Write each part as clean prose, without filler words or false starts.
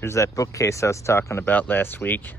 Here's that bookcase I was talking about last week.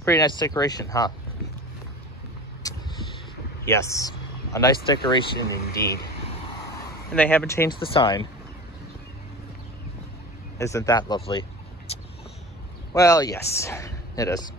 Pretty nice decoration, huh? Yes, a nice decoration indeed. And they haven't changed the sign. Isn't that lovely? Well, yes, it is.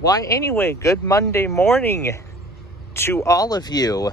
Why, anyway, good Monday morning to all of you.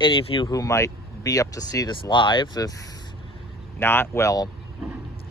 Any of you who might be up to see this live. If not, well,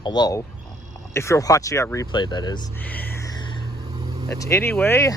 hello. If you're watching on replay, that is. But anyway,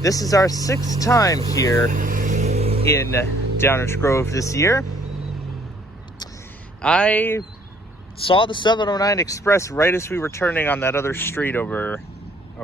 this is our 6th time here in Downers Grove this year. I saw the 709 Express right as we were turning on that other street over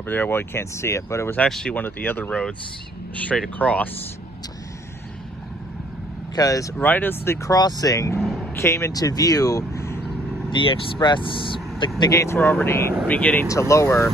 there. Well, you can't see it, but it was actually one of the other roads straight across. Because right as the crossing came into view, the Express, the gates were already beginning to lower.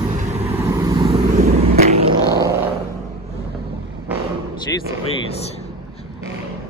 Jeez Louise.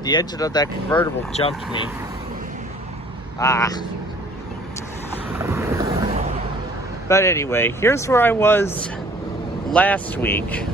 The engine of that convertible jumped me. But anyway, here's where I was last week.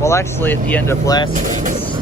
Well, actually at the end of last week's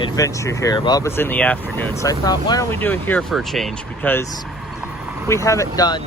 adventure here. Well, it was in the afternoon, so I thought, why don't we do it here for a change? Because we haven't done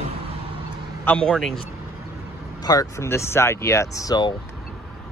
a morning part from this side yet, so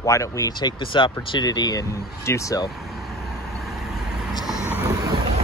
why don't we take this opportunity and do so?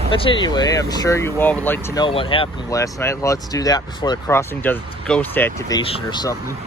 But anyway, I'm sure you all would like to know what happened last night. Let's do that before the crossing does its ghost activation or something.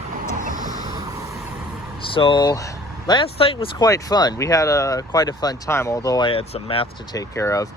So, last night was quite fun. We had quite a fun time, although I had some math to take care of.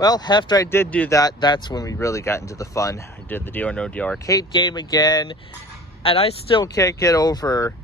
Well, after I did do that, that's when we really got into the fun. I did the Deal or No Deal arcade game again, and I still can't get over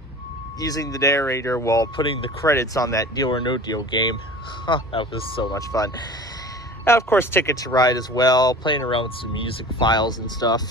using the narrator while putting the credits on that Deal or No Deal game. That was so much fun. And of course, Ticket to Ride as well, playing around with some music files and stuff.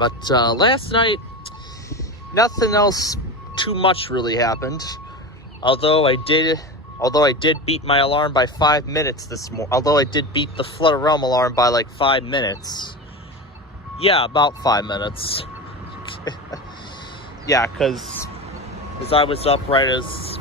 But last night, nothing else too much really happened. Although I did beat my alarm by 5 minutes this morning. Although I did beat the Flood of Realm alarm by like 5 minutes. Yeah, about 5 minutes. Yeah, because I was up right as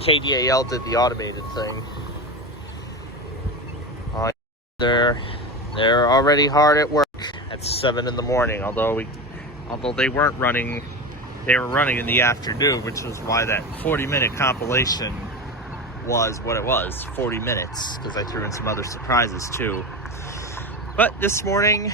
KDAL did the automated thing. They're already hard at work at 7 in the morning. Although they weren't running, they were running in the afternoon, which was why that 40-minute compilation was what it was, 40 minutes, because I threw in some other surprises too. But this morning,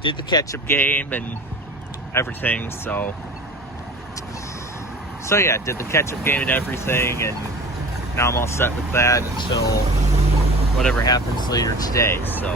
did the catch-up game and everything, so yeah, did the catch-up game and everything, and now I'm all set with that until whatever happens later today. So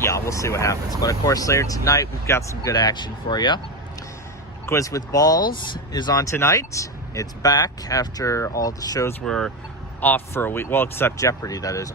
yeah, we'll see what happens. But of course, later tonight we've got some good action for you. Quiz with Balls is on tonight. It's back after all the shows were off for a week. Well, except Jeopardy, that is.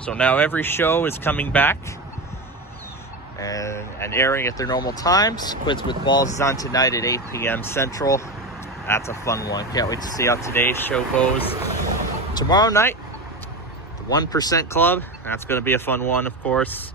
So now every show is coming back and airing at their normal times. Quiz with Balls is on tonight at 8 p.m. Central. That's a fun one. Can't wait to see how today's show goes. Tomorrow night, the 1% Club. That's going to be a fun one, of course.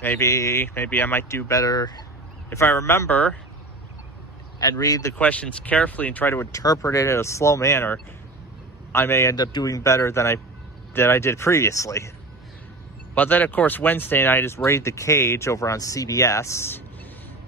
Maybe I might do better if I remember and read the questions carefully and try to interpret it in a slow manner. I may end up doing better than I did previously. But then, of course, Wednesday night is Raid the Cage over on CBS.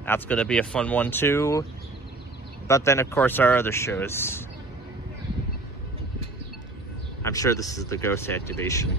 That's going to be a fun one, too. But then, of course, our other shows. I'm sure this is the ghost activation.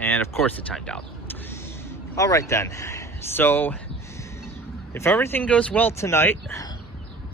And of course it timed out. All right then. So if everything goes well tonight,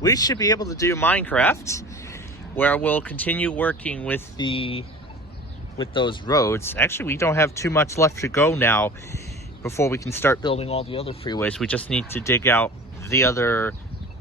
we should be able to do Minecraft. where we'll continue working with those roads. Actually, we don't have too much left to go now before we can start building all the other freeways. We just need to dig out the other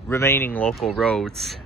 remaining local roads,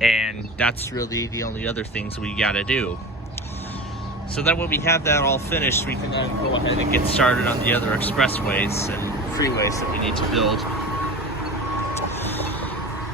and that's really the only other things we gotta do. So then when we have that all finished, we can then go ahead and get started on the other expressways and freeways that we need to build.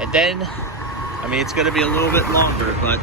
And then, I mean, it's gonna be a little bit longer, but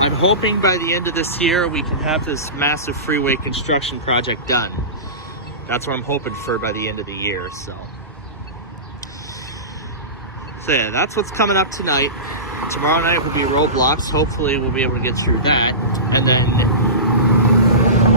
I'm hoping by the end of this year we can have this massive freeway construction project done. That's what I'm hoping for by the end of the year, so yeah, that's what's coming up tonight. Tomorrow night will be Roblox. Hopefully we'll be able to get through that. And then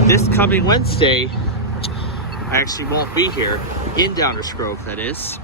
this coming Wednesday, I actually won't be here, in Downers Grove, that is,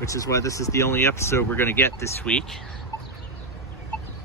which is why this is the only episode we're gonna get this week.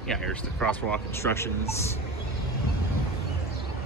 Yeah, here's the crosswalk instructions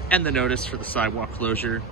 and the notice for the sidewalk closure.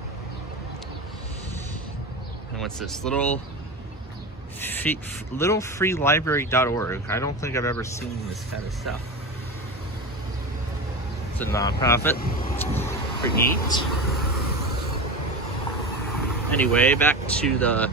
And what's this? littlefreelibrary.org. I don't think I've ever seen this kind of stuff. It's a nonprofit. Pretty neat. Anyway, back to the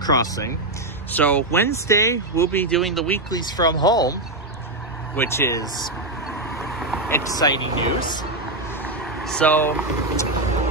crossing. So Wednesday, we'll be doing the weeklies from home, which is exciting news. So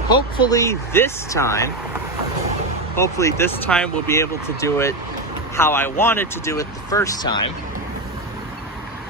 hopefully this time we'll be able to do it how I wanted to do it the first time,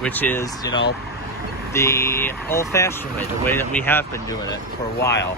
which is, you know, the old-fashioned way, the way that we have been doing it for a while,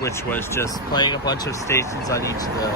which was just playing a bunch of stations on each of the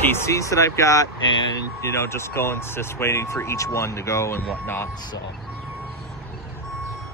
PCs that I've got, and, you know, just waiting for each one to go and whatnot. So,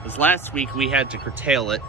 because last week we had to curtail it,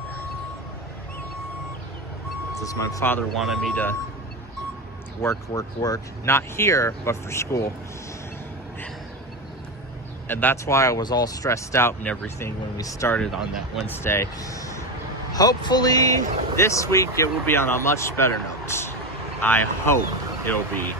because my father wanted me to work, not here, but for school. And that's why I was all stressed out and everything when we started on that Wednesday. Hopefully this week it will be on a much better note. I hope it'll be.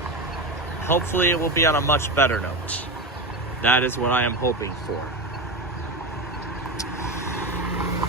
Hopefully it will be on a much better note. That is what I am hoping for.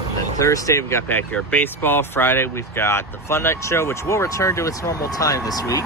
And then Thursday we got backyard baseball. Friday we've got the Fun Night Show, which will return to its normal time this week.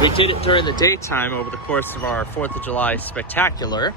We did it during the daytime over the course of our 4th of July spectacular.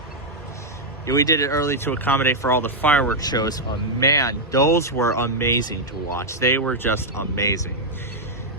Yeah, we did it early to accommodate for all the fireworks shows. Oh man, those were amazing to watch. They were just amazing.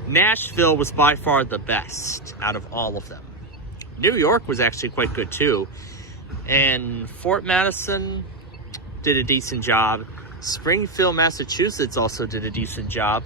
Nashville was by far the best out of all of them. New York was actually quite good too. And Fort Madison did a decent job. Springfield, Massachusetts also did a decent job.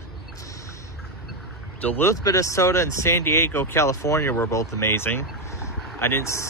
Duluth, Minnesota, and San Diego, California were both amazing. I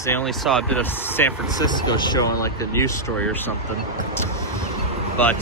only saw a bit of San Francisco show on like the news story or something. But,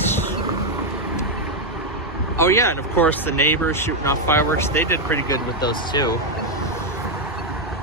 oh yeah, and of course the neighbors shooting off fireworks, they did pretty good with those too.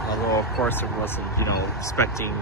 Although of course it wasn't, you know, expecting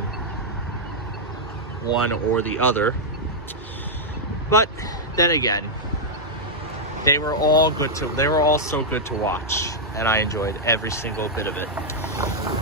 one or the other. But then again, they were all so good to watch, and I enjoyed every single bit of it.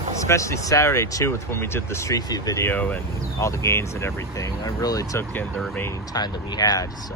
Especially Saturday too, with when we did the Street View video and all the games and everything. I really took in the remaining time that we had, so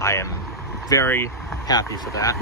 I am very happy for that.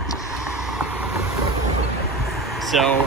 So,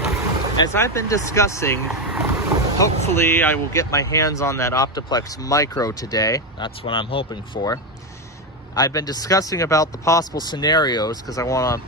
as I've been discussing, hopefully I will get my hands on that Optiplex Micro today. That's what I'm hoping for. I've been discussing about the possible scenarios because I want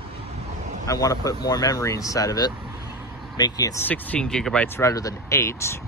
to put more memory inside of it, making it 16 gigabytes rather than 8.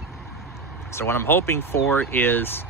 So what I'm hoping for is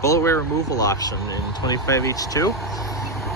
bullet way removal option in 25H2.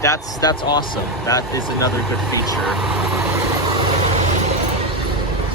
That's awesome. That is another good feature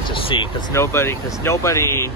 to see, because nobody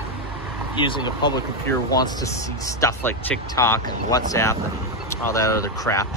using a public computer wants to see stuff like TikTok and WhatsApp and all that other crap.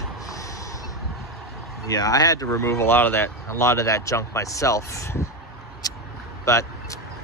Yeah, I had to remove a lot of that junk myself, but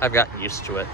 I've gotten used to it.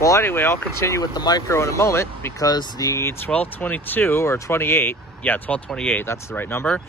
Well, anyway, I'll continue with the Micro in a moment, because the 1222 or 28, yeah, 1228, that's the right number,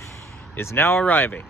is now arriving.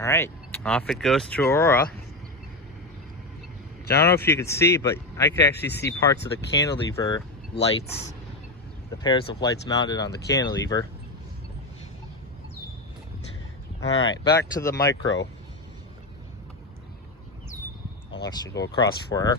All right, off it goes to Aurora. I don't know if you could see, but I could actually see parts of the cantilever lights, the pairs of lights mounted on the cantilever. All right, back to the micro. I'll actually go across for her.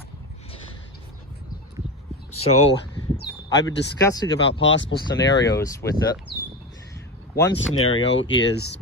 So I've been discussing about possible scenarios with it. One scenario is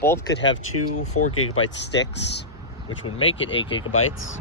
both could have 2 4 gigabyte sticks, which would make it 8 gigabytes,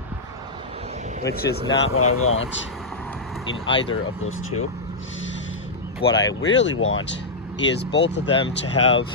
which is not what I want in either of those two. What I really want is both of them to have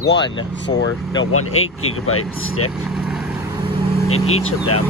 one 8 gigabyte stick in each of them,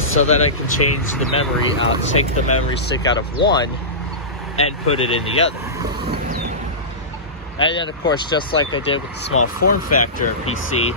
so that I can change the memory out, take the memory stick out of one and put it in the other. And then of course, just like I did with the small form factor PC,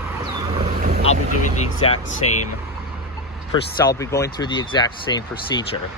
I'll be doing the exact same, I'll be going through the exact same procedure.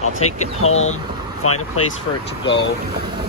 I'll take it home, find a place for it to go.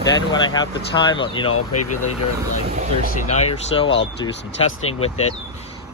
Then when I have the time, you know, maybe later in like Thursday night or so, I'll do some testing with it.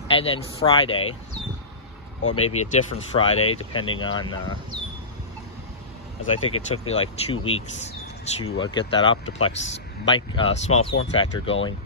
And then Friday, or maybe a different Friday, depending on, as I think it took me like 2 weeks to get that Optiplex small form factor going.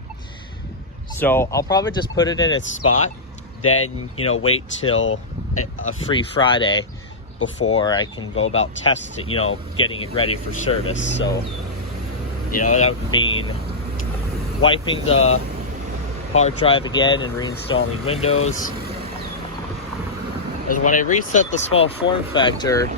So I'll probably just put it in its spot, then, you know, wait till a free Friday before I can go about testing, you know, getting it ready for service. So, you know, that would mean wiping the hard drive again and reinstalling Windows. As when I reset the small form factor,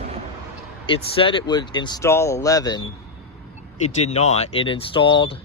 it said it would install 11. It did not. It installed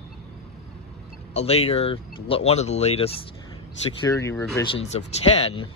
one of the latest security revisions of 10.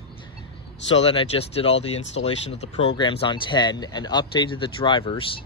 So then I just did all the installation of the programs on 10 and updated the drivers.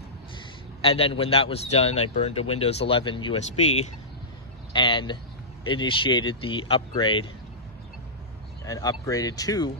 And then when that was done, I burned a Windows 11 USB and initiated the upgrade and upgraded to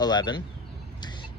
11,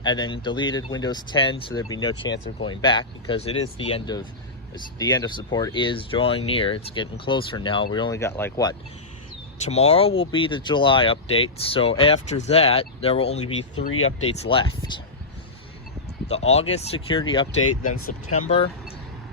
and then deleted Windows 10 so there'd be no chance of going back, because it is the end of support is drawing near. It's getting closer now. We only got like what? Tomorrow will be the July update, so after that there will only be 3 updates left. The August security update, then September,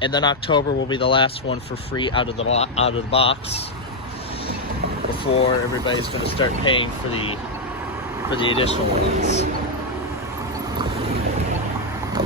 and then October will be the last one for free out of the box before everybody's going to start paying for the additional ones.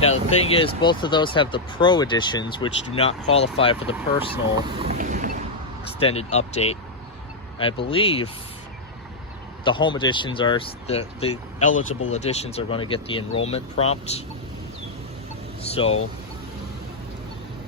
Now the thing is, both of those have the Pro editions, which do not qualify for the personal extended update. I believe the home editions are, the eligible editions are going to get the enrollment prompt. So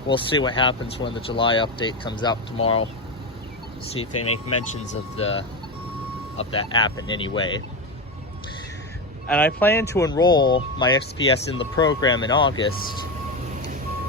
we'll see what happens when the July update comes out tomorrow. See if they make mentions of that app in any way. And I plan to enroll my XPS in the program in August,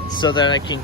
so that I can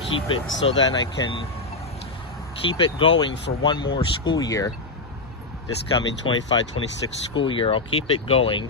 keep it going for one more school year. This coming 25-26 school year, I'll keep it going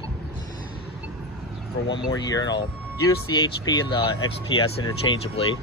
for one more year, and I'll use the HP and the XPS interchangeably,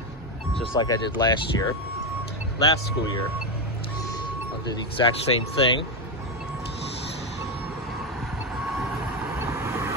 just like I did last school year. I'll do the exact same thing.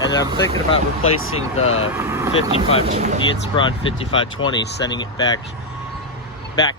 And I'm thinking about replacing the Inspiron 5520, sending it back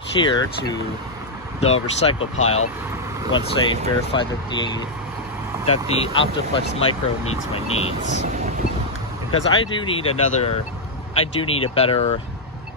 here to the recycle pile once they verify that the Optiplex Micro meets my needs. Because I do need a better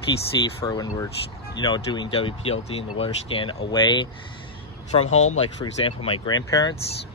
PC for when we're, you know, doing WPLD and the weather scan away from home, like for example my grandparents,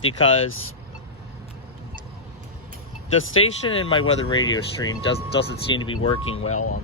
because the station in my weather radio stream doesn't seem to be working well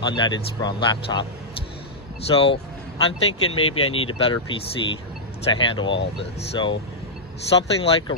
on that Inspiron laptop. So I'm thinking maybe I need a better PC to handle all of this. So something like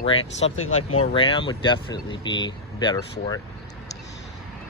more RAM would definitely be better for it.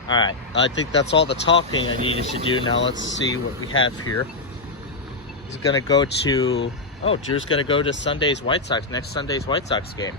All right, I think that's all the talking I needed to do. Now let's see what we have here. Drew's gonna go to next Sunday's White Sox game.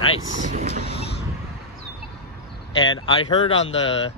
Nice. And I heard on the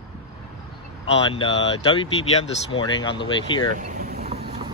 on WBBM this morning on the way here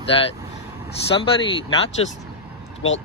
that somebody, not just, well,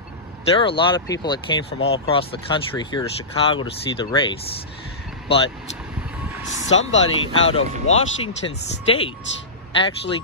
there are a lot of people that came from all across the country here to Chicago to see the race, but somebody out of Washington State actually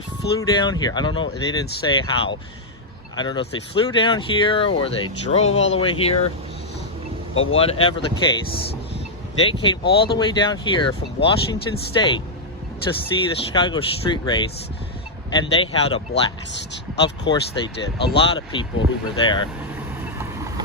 flew down here. I don't know, they didn't say how. I don't know if they flew down here or they drove all the way here, but whatever the case, they came all the way down here from Washington State to see the Chicago street race, and they had a blast. Of course they did. A lot of people who were there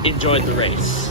enjoyed the race.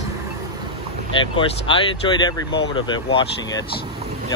And of course, I enjoyed every moment of it, watching it,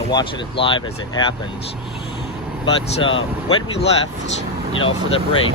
watching it live as it happened. But when we left, for the break,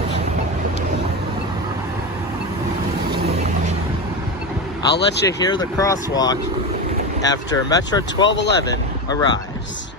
I'll let you hear the crosswalk after Metro 1211 arrives.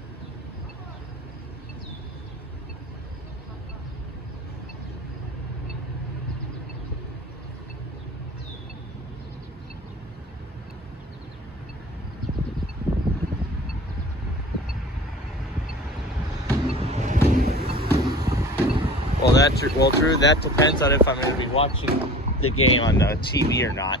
Well, Drew, that depends on if I'm going to be watching the game on TV or not.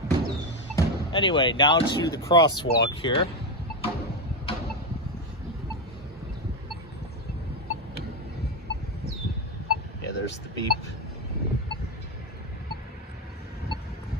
Anyway, now to the crosswalk here. Yeah, there's the beep.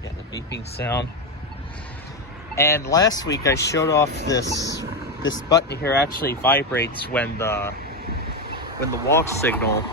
Yeah, the beeping sound. And last week I showed off this button here actually vibrates when the walk signal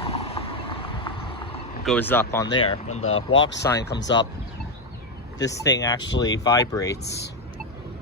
goes up on there. When the walk sign comes up, this thing actually vibrates,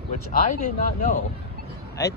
which I did not know. I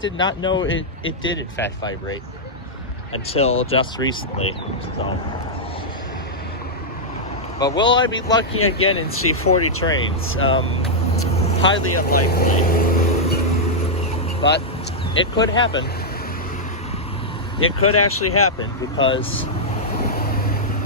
did not know it did in fact vibrate until just recently. So, but will I be lucky again and see 40 trains? Highly unlikely, but it could happen. It could actually happen, because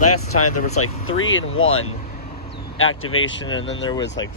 last time there was like 3-in-1 activation, and then there was like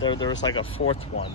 a fourth one.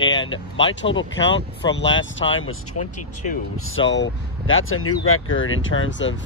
And my total count from last time was 22. So that's a new record in terms of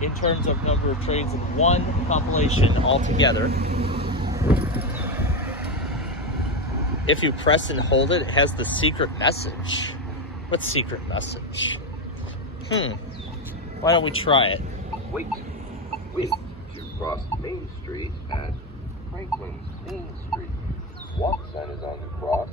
number of trains in one compilation altogether. If you press and hold it, it has the secret message. What secret message? Why don't we try it? Wait to cross Main Street at Franklin's Main Street. Walk sign is on the cross.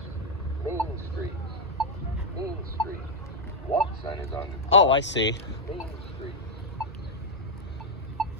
Main Street. Main Street. Walk sign is on the cross. Oh, I see. Main Street.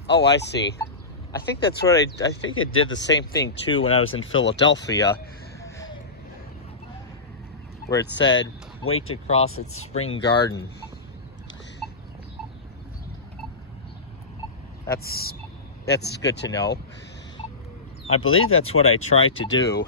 Oh, I see. I think that's what I think it did the same thing too when I was in Philadelphia, where it said, wait to cross at Spring Garden. That's good to know. I believe that's what I tried to do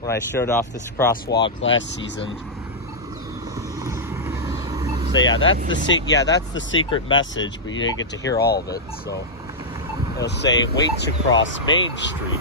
when I showed off this crosswalk last season. So yeah, that's the secret message, but you didn't get to hear all of it. So it'll say, wait to cross Main Street.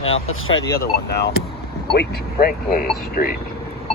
Now let's try the other one now. Wait Franklin Street.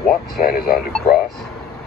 Walk sign is on to cross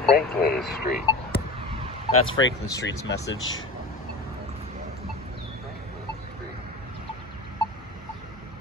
Franklin Street. That's Franklin Street's message.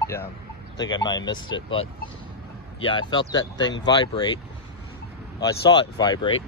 Yeah, I think I might have missed it, but yeah, I felt that thing vibrate. Well, I saw it vibrate.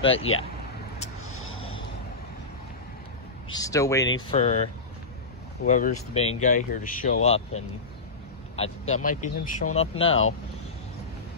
But yeah. still waiting for whoever's the main guy here to show up, and I think that might be him showing up now.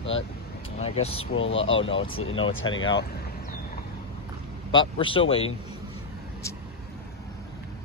But I guess we'll. Oh no, it's heading out. But we're still waiting.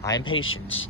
I'm patient.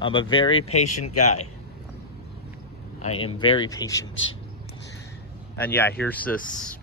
I'm a very patient guy. I am very patient. And yeah, here's this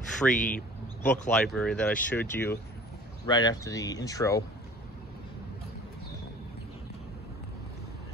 free book library that I showed you right after the intro.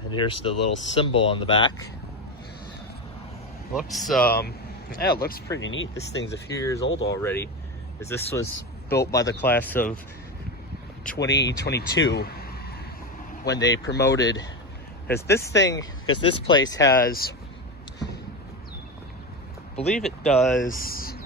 And here's the little symbol on the back. Looks, yeah, it looks pretty neat. This thing's a few years old already, because this was built by the class of 2022 when they promoted, because this place has, I believe it does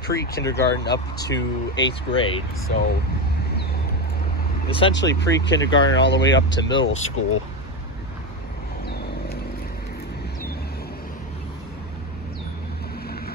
pre-kindergarten up to 8th grade, so essentially pre-kindergarten all the way up to middle school.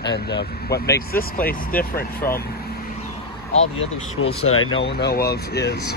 And what makes this place different from all the other schools that I know of is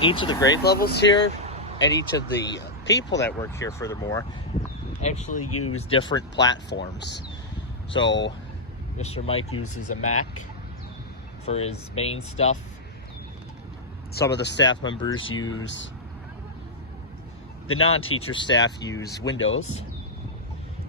each of the grade levels here and each of the people that work here, furthermore, actually use different platforms. So Mr. Mike uses a Mac for his main stuff. Some of the staff members use, the non-teacher staff use Windows.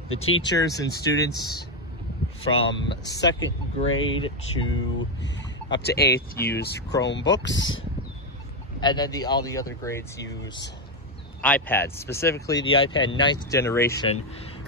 The teachers and students from 2nd grade to up to 8th use Chromebooks. And then all the other grades use iPads, specifically the iPad 9th generation,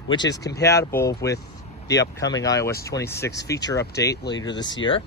which is compatible with the upcoming iOS 26 feature update later this year.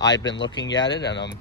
I've been looking at it, and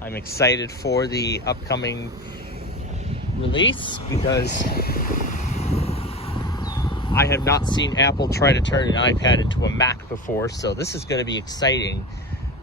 I'm excited for the upcoming release, because I have not seen Apple try to turn an iPad into a Mac before, so this is going to be exciting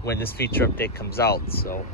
when this feature update comes out. So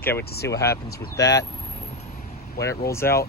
can't wait to see what happens with that when it rolls out.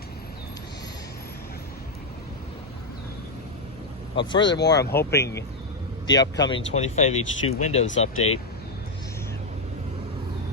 Furthermore, I'm hoping the upcoming 25H2 Windows update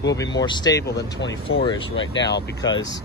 will be more stable than 24 is right now, because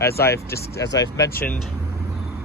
as I've mentioned,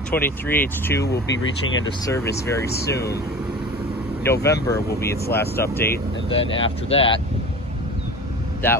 23H2 will be reaching into service very soon. November will be its last update, and then after that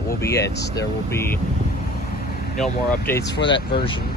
will be it. There will be no more updates for that version,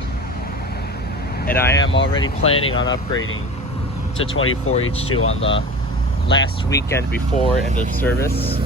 and I am already planning on upgrading to 24H2 on the last weekend before end of service.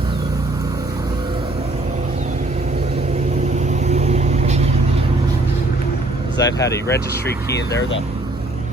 Because I've had a registry key in there that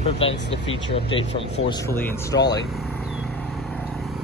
prevents the feature update from forcefully installing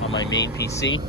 on my main PC.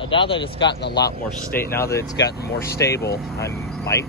And now that it's gotten a lot more now that it's gotten more stable, I might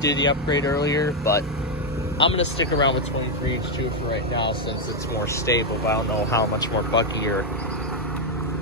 do the upgrade earlier, but I'm going to stick around with 23H2 for right now since it's more stable, but I don't know how much more buggier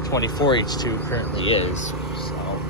24H2 currently is. So,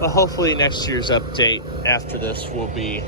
but hopefully next year's update after this will be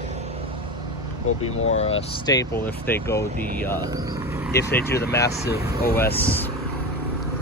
more stable if they go if they do the massive OS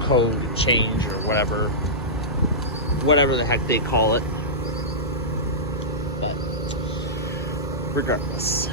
code change or whatever the heck they call it. But regardless,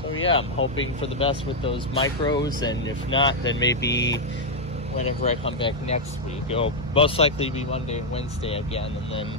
so yeah, I'm hoping for the best with those micros, and if not, then maybe whenever I come back next week, it'll most likely be Monday and Wednesday again, and then,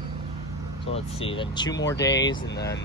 so let's see, then 2 more days, and then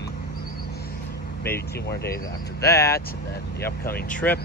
maybe 2 more days after that, and then the upcoming trip,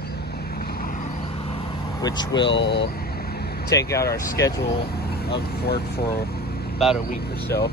which will take out our schedule of work for about a week or so.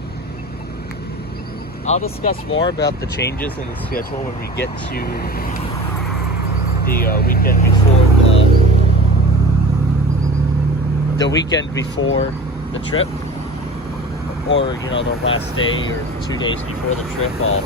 I'll discuss more about the changes in the schedule when we get to the weekend before the weekend before the trip, or the last day or 2 days before the trip. I'll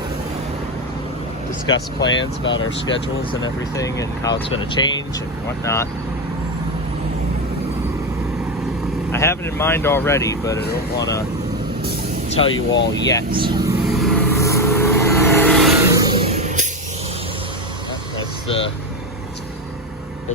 discuss plans about our schedules and everything and how it's going to change and whatnot. I have it in mind already, but I don't want to tell you all yet. the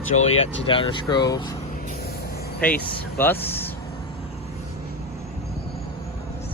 Joliet to Downers Grove Pace bus.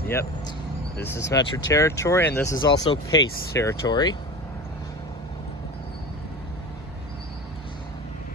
Yep, this is Metro territory, and this is also Pace territory.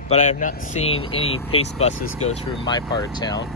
But I have not seen any Pace buses go through my part of town.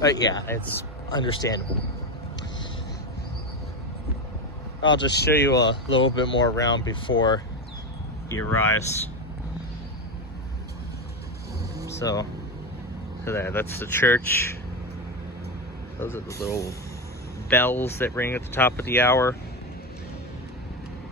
But yeah, it's understandable. I'll just show you a little bit more around before he arrives. So there, that's the church. Those are the little bells that ring at the top of the hour.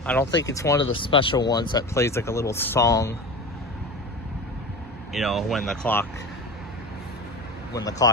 I don't think it's one of the special ones that plays like a little song, you know, when the clock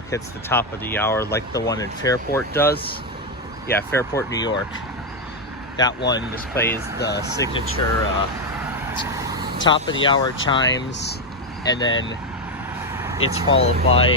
hits the top of the hour, like the one in Fairport does. Yeah, Fairport, New York. That one just plays the signature top of the hour chimes, and then it's followed by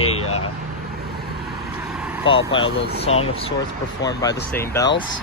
a little song of sorts performed by the same bells.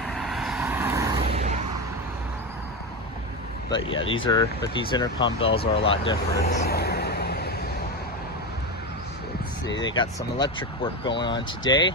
But yeah, these intercom bells are a lot different. So let's see, they got some electric work going on today.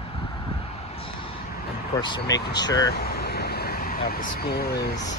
And of course, they're making sure that the school is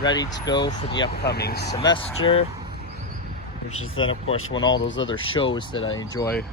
ready to go for the upcoming semester, which is then, of course, when all those other shows that I enjoy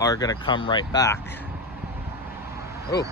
are gonna come right back. Oh,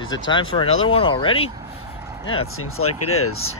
is it time for another one already? Yeah, it seems like it is.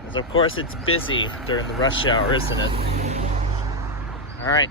Because of course it's busy during the rush hour, isn't it? All right.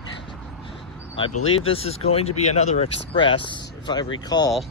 I believe this is going to be another express, if I recall,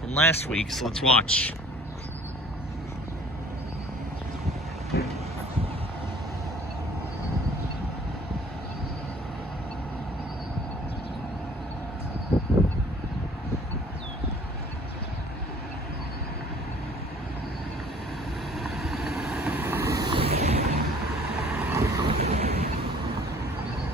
from last week, so let's watch.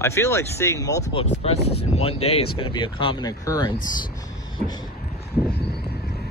I feel like seeing multiple expresses in one day is going to be a common occurrence,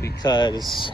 because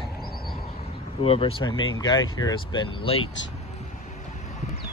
whoever's my main guy here has been late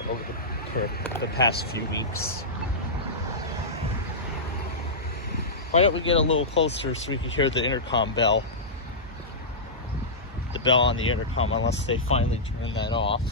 over the past few weeks. Why don't we get a little closer so we can hear the intercom bell? The bell on the intercom, unless they finally turn that off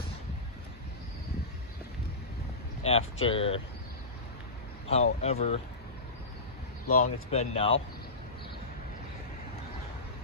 after however long it's been now.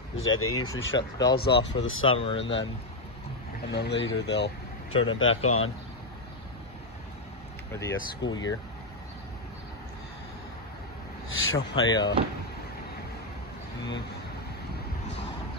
Because yeah, they usually shut the bells off for the summer, and then later they'll turn them back on for the school year. Show my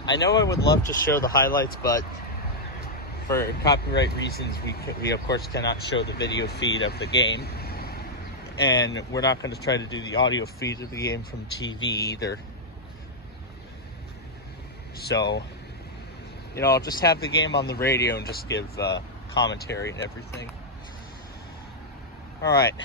I know I would love to show the highlights, but for copyright reasons we of course cannot show the video feed of the game. And we're not going to try to do the audio feed of the game from TV either. So, you know, I'll just have the game on the radio and just give commentary and everything. Alright.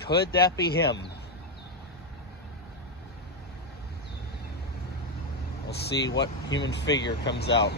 Could that be him? We'll see what human figure comes out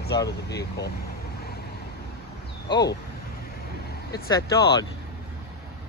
of the vehicle. Oh! It's that dog.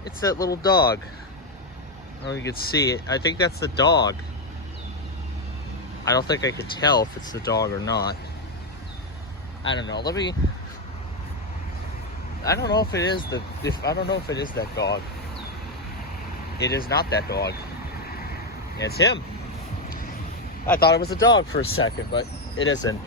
It's that little dog. I don't know if you can see it. I think that's the dog. I don't think I could tell if it's the dog or not. I don't know. I don't know if it is that dog. It is not that dog. It's him. I thought it was a dog for a second, but it isn't.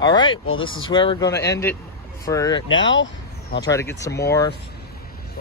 All right. Well, this is where we're going to end it for now. I'll try to get some more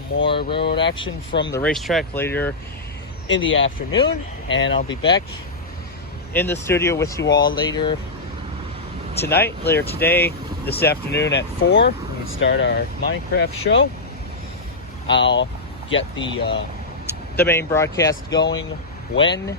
railroad action from the racetrack later in the afternoon, and I'll be back in the studio with you all later today, this afternoon at 4, when we start our Minecraft show. I'll get the main broadcast going when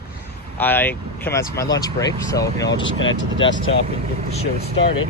I come out to my lunch break. So, I'll just connect to the desktop and get the show started.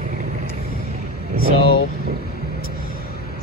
So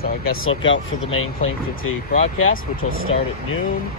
I guess look out for the main Playing Field TV broadcast, which will start at noon.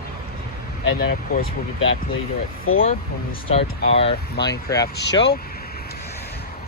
And then, of course, we'll be back later at 4 when we start our Minecraft show.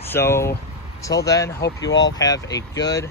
So, till then, hope you all have a good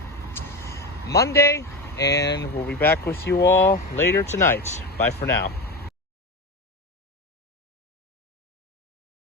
Monday. And we'll be back with you all later tonight. Bye for now.